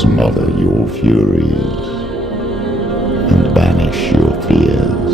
smother your furies and banish your fears.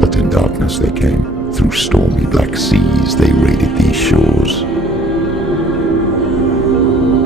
But in darkness they came, through stormy black seas they raided these shores.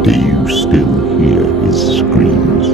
Do you still hear his screams?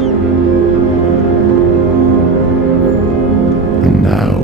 And now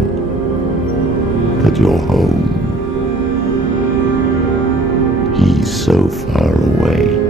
that you're home, he's so far away.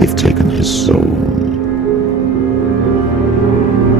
They've taken his soul.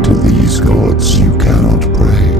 To these gods you cannot pray.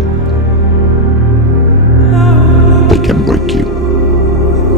They can break you,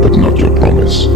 but not your promise.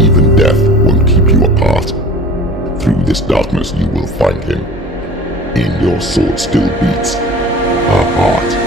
Even death won't keep you apart. Through this darkness you will find him. In your sword still beats a heart.